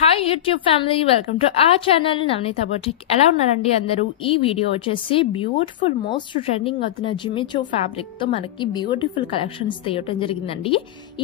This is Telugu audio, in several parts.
Hi YouTube family, welcome to our channel Navaneetha boutique. ఎలా ఉన్నారండి అందరూ? ఈ వీడియో వచ్చేసి బ్యూటిఫుల్ మోస్ట్ ట్రెండింగ్ అవుతున్న జిమ్మి చూ ఫ్యాబ్రిక్ తో మనకి బ్యూటిఫుల్ కలెక్షన్స్ తీయటం జరిగిందండి.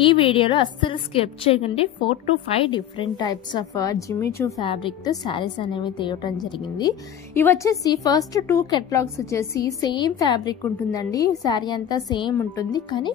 ఈ వీడియోలో అస్సలు స్కిప్ చేయకండి. 4 to 5 డిఫరెంట్ టైప్స్ ఆఫ్ జిమ్మి చూ ఫ్యాబ్రిక్ తో శారీస్ అనేవి తీయటం జరిగింది. ఇవి వచ్చేసి ఫస్ట్ 2 కెటలాగ్స్ వచ్చేసి సేమ్ ఫ్యాబ్రిక్ ఉంటుందండి. శారీ అంతా సేమ్ ఉంటుంది, కానీ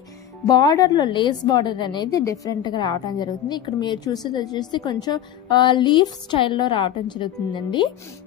బార్డర్ లో లేస్ బార్డర్ అనేది డిఫరెంట్ గా రావడం జరుగుతుంది. ఇక్కడ మీరు చూసేది వచ్చేసి కొంచెం లీఫ్ స్టైల్లో రావడం జరుగుతుందండి.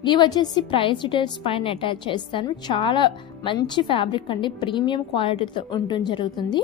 ఇవి వచ్చేసి ప్రైస్ డీటెయిల్స్ పైన అటాచ్ చేస్తాను. చాలా మంచి ఫ్యాబ్రిక్ అండి, ప్రీమియం క్వాలిటీతో ఉండటం జరుగుతుంది.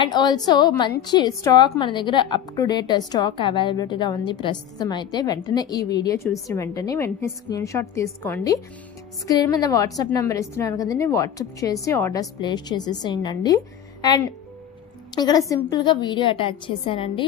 అండ్ ఆల్సో మంచి స్టాక్ మన దగ్గర అప్ టు డేట్ స్టాక్ అవైలబిలిటీగా ఉంది ప్రస్తుతం. అయితే వెంటనే ఈ వీడియో చూసిన వెంటనే స్క్రీన్ షాట్ తీసుకోండి. స్క్రీన్ మీద వాట్సాప్ నెంబర్ ఇస్తున్నాను కదండి, వాట్సాప్ చేసి ఆర్డర్స్ ప్లేస్ చేసేసేయండి. అండ్ ఇక్కడ సింపుల్ గా వీడియో అటాచ్ చేశానండి.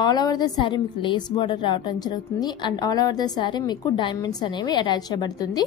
ఆల్ ఓవర్ ద శారీ మీకు లేస్ బార్డర్ రావడం జరుగుతుంది. And all over the sari మీకు డైమండ్స్ అనేవి అటాచ్ చేయబడుతుంది.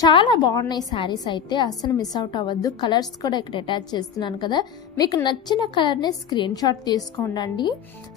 చాలా బాగున్నాయి శారీస్, అయితే అస్సలు మిస్ అవుట్ అవ్వద్దు. కలర్స్ కూడా ఇక్కడ అటాచ్ చేస్తున్నాను కదా, మీకు నచ్చిన కలర్ ని స్క్రీన్ షాట్ తీసుకోండి.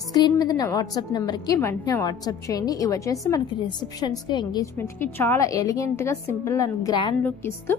స్క్రీన్ మీద నా వాట్సాప్ నెంబర్ కి వెంటనే వాట్సాప్ చేయండి. ఇవి వచ్చేసి మనకి రిసెప్షన్స్ కి, ఎంగేజ్మెంట్ కి చాలా ఎలిగెంట్ గా సింపుల్ అండ్ గ్రాండ్ లుక్ ఇస్తూ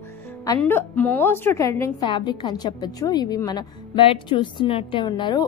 అండ్ మోస్ట్ ట్రెండింగ్ ఫ్యాబ్రిక్ అని చెప్పొచ్చు. ఇవి మన బయట చూస్తున్నట్టే ఉన్నారు.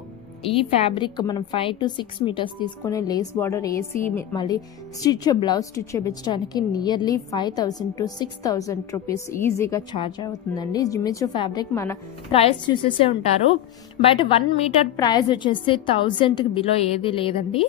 ఈ ఫ్యాబ్రిక్ మనం 5 to 6 మీటర్స్ తీసుకుని లేస్ బార్డర్ వేసి మళ్ళీ బ్లౌజ్ స్టిచ్ చేయించడానికి నియర్లీ 5,000 to 6,000 రూపీస్ ఈజీగా ఛార్జ్ అవుతుందండి. జిమ్మి చూ ఫ్యాబ్రిక్ మన ప్రైస్ చూసేసే ఉంటారు. బయట 1 మీటర్ ప్రైస్ వచ్చేసి 1000కి బిలో ఏది లేదండి.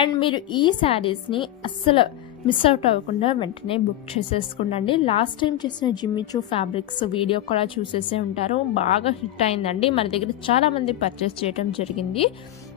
అండ్ మీరు ఈ శారీస్ ని అస్సలు మిస్ అవుట్ అవ్వకుండా వెంటనే బుక్ చేసేసుకోండి. లాస్ట్ టైం చేసిన జిమ్మి చూ ఫ్యాబ్రిక్స్ వీడియో కూడా చూసేసే ఉంటారు. బాగా హిట్ అయిందండి. మన దగ్గర చాలా మంది పర్చేస్ చేయడం జరిగింది.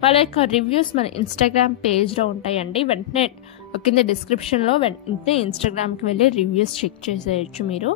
వాళ్ళ యొక్క రివ్యూస్ మన ఇన్స్టాగ్రామ్ పేజ్లో ఉంటాయండి. వెంటనే కింద డిస్క్రిప్షన్లో వెంటనే ఇన్స్టాగ్రామ్కి వెళ్ళి రివ్యూస్ చెక్ చేసేయచ్చు మీరు.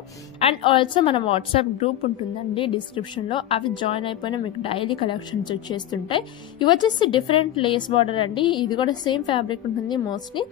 అండ్ ఆల్సో మన వాట్సాప్ గ్రూప్ ఉంటుందండి డిస్క్రిప్షన్లో, అవి జాయిన్ అయిపోయినా మీకు డైలీ కలెక్షన్స్ వచ్చేస్తుంటాయి. ఇవి వచ్చేసి డిఫరెంట్ లేస్ బార్డర్ అండి. ఇది కూడా సేమ్ ఫ్యాబ్రిక్ ఉంటుంది మోస్ట్లీ.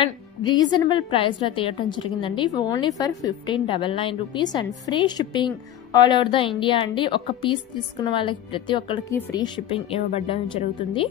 అండ్ రీజనబుల్ ప్రైస్లో తీయటం జరిగిందండి. Only for 1599 rupees and free shipping all over the India అండి. ఒక పీస్ తీసుకున్న వాళ్ళకి ప్రతి ఒక్కరికి ఫ్రీ షిప్పింగ్ ఇవ్వబడడం జరుగుతుంది.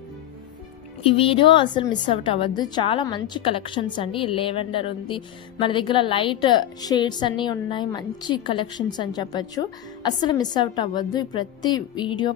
ఈ వీడియో అసలు మిస్ అవుట్ అవ్వద్దు. చాలా మంచి కలెక్షన్స్ అండి. లెవెండర్ ఉంది మన దగ్గర, లైట్ షేడ్స్ అన్నీ ఉన్నాయి. మంచి కలెక్షన్స్ అని చెప్పచ్చు. అసలు మిస్ అవుట్ అవ్వద్దు. ప్రతి వీడియో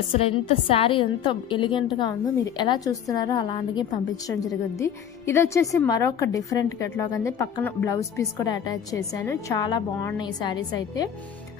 అసలు ఎంత శారీ ఎంత ఎలిగెంట్గా ఉందో మీరు ఎలా చూస్తున్నారో అలాంటిగా పంపించడం జరుగుద్ది. ఇది వచ్చేసి మరొక డిఫరెంట్ కెటలాగ్ అండి. పక్కన బ్లౌజ్ పీస్ కూడా అటాచ్ చేశాను. చాలా బాగున్నాయి శారీస్ అయితే.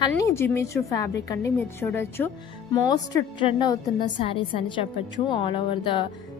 అన్ని జిమ్మి చూ ఫ్యాబ్రిక్ అండి. మీరు చూడొచ్చు మోస్ట్ ట్రెండ్ అవుతున్న శారీస్ అని చెప్పచ్చు. ఆల్ ఓవర్ ద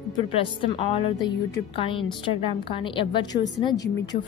ఇప్పుడు ప్రస్తుతం ఆల్ ఓవర్ ద యూట్యూబ్ కానీ ఇన్స్టాగ్రామ్ కానీ ఎవరు చూసినా జిమ్మి చూ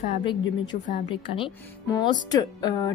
ఫ్యాబ్రిక్ అని మోస్ట్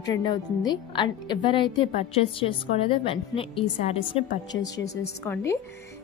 ట్రెండ్ అవుతుంది. అండ్ ఎవరైతే పర్చేస్ చేసుకోలేదో వెంటనే ఈ శారీస్ని పర్చేస్ చేసేసుకోండి.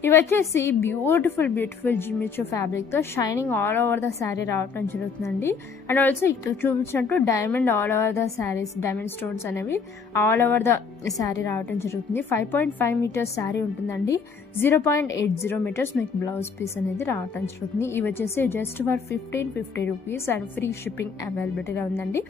ఇవి వచ్చేసి బ్యూటిఫుల్ జిమ్మి చూ ఫ్యాబ్రిక్తో shining all over the sari రావడం జరుగుతుందండి. అండ్ ఆల్సో ఇక్కడ చూపించినట్టు diamond all over the saris, diamond stones అనేవి ఆల్ ఓవర్ ద శారీ రావడం జరుగుతుంది. 5.5 మీటర్స్ శారీ ఉంటుందండి. 0.80 మీటర్స్ మీకు బ్లౌజ్ పీస్ అనేది రావడం జరుగుతుంది. ఇవి వచ్చేసి just for 1550 rupees and free shipping అవైలబిలిటీగా ఉందండి.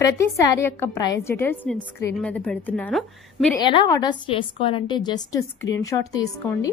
ప్రతి శారీ యొక్క ప్రైస్ డీటెయిల్స్ నేను స్క్రీన్ మీద పెడుతున్నాను. మీరు ఎలా ఆర్డర్స్ చేసుకోవాలంటే జస్ట్ స్క్రీన్ షాట్ తీసుకోండి.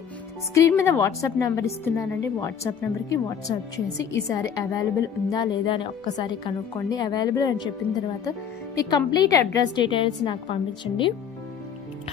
స్క్రీన్ మీద వాట్సాప్ నెంబర్ ఇస్తున్నానండి. వాట్సాప్ నెంబర్కి వాట్సాప్ చేసి ఈ శారీ అవైలబుల్ ఉందా లేదా అని ఒక్కసారి కనుక్కోండి. అవైలబుల్ అని చెప్పిన తర్వాత మీ కంప్లీట్ అడ్రస్ డీటెయిల్స్ నాకు పంపించండి.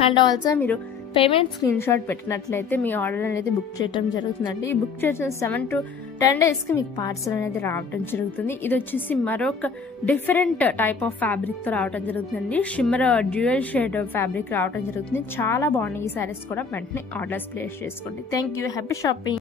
అండ్ ఆల్సో మీరు పేమెంట్ స్క్రీన్ షాట్ పెట్టినట్లయితే మీ ఆర్డర్ అనేది బుక్ చేయడం జరుగుతుందండి. బుక్ చేసిన 7 to 10 డేస్కి మీకు పార్సల్ అనేది రావడం జరుగుతుంది. ఇది వచ్చేసి మరొక డిఫరెంట్ టైప్ ఆఫ్ ఫ్యాబ్రిక్తో రావడం జరుగుతుందండి. షిమ్మర్ డ్యూయల్ షేడ్ ఫ్యాబ్రిక్ రావడం జరుగుతుంది. చాలా బాగున్నాయి ఈ శారీస్ కూడా. వెంటనే ఆర్డర్స్ ప్లేస్ చేసుకోండి. Thank you. Happy shopping.